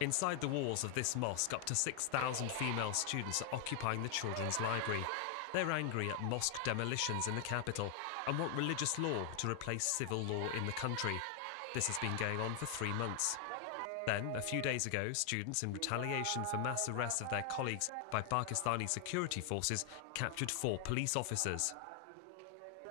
Inside the walls of this mosque, up to 6,000 female students are occupying the children's library. They're angry at mosque demolitions in the capital and want religious law to replace civil law in the country. This has been going on for 3 months. Then, a few days ago, students, in retaliation for mass arrests of their colleagues by Pakistani security forces, captured 4 police officers.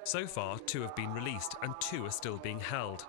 So far, 2 have been released and 2 are still being held.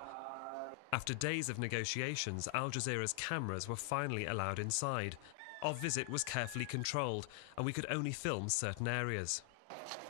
After days of negotiations, Al Jazeera's cameras were finally allowed inside. Our visit was carefully controlled and we could only film certain areas.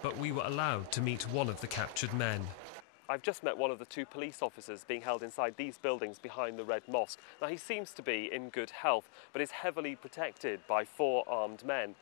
But we were allowed to meet one of the captured men. I've just met one of the 2 police officers being held inside these buildings behind the Red Mosque. Now, he seems to be in good health, but is heavily protected by 4 armed men.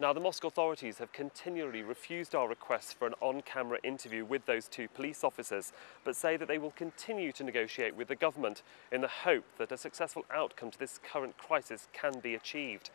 Now, the mosque authorities have continually refused our requests for an on-camera interview with those 2 police officers, but say that they will continue to negotiate with the government in the hope that a successful outcome to this current crisis can be achieved.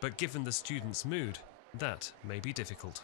But given the students' mood, that may be difficult.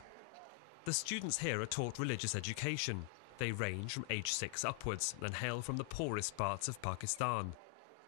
The students here are taught religious education. They range from age 6 upwards and hail from the poorest parts of Pakistan.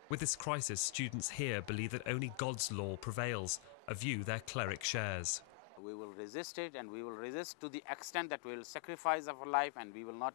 With this crisis, students here believe that only God's law prevails, a view their cleric shares. We will resist it, and we will resist to the extent that we will sacrifice our life, and we will not,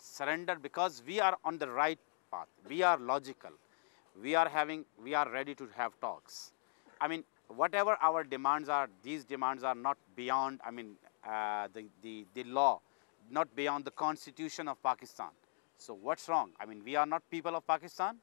surrender, because we are on the right path. We are logical. We are ready to have talks. Whatever our demands are, these demands are not beyond, the law, not beyond the constitution of Pakistan. So what's wrong? We are not people of Pakistan.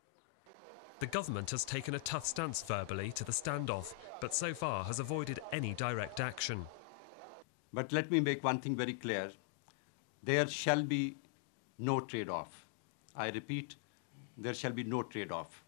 The government has taken a tough stance verbally to the standoff, but so far has avoided any direct action. But let me make one thing very clear. There shall be no trade-off. I repeat, there shall be no trade-off.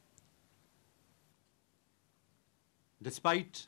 Despite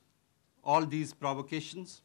all these provocations,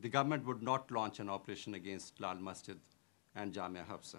the government would not launch an operation against Lal Masjid and Jamia Hafsa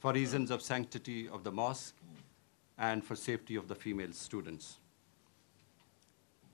for reasons of sanctity of the mosque and for safety of the female students,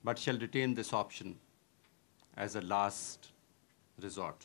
but shall retain this option as a last resort.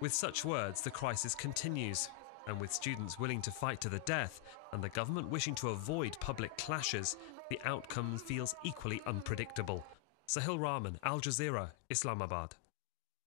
With such words, the crisis continues, and with students willing to fight to the death and the government wishing to avoid public clashes, the outcome feels equally unpredictable. Sohail Rahman, Al Jazeera, Islamabad.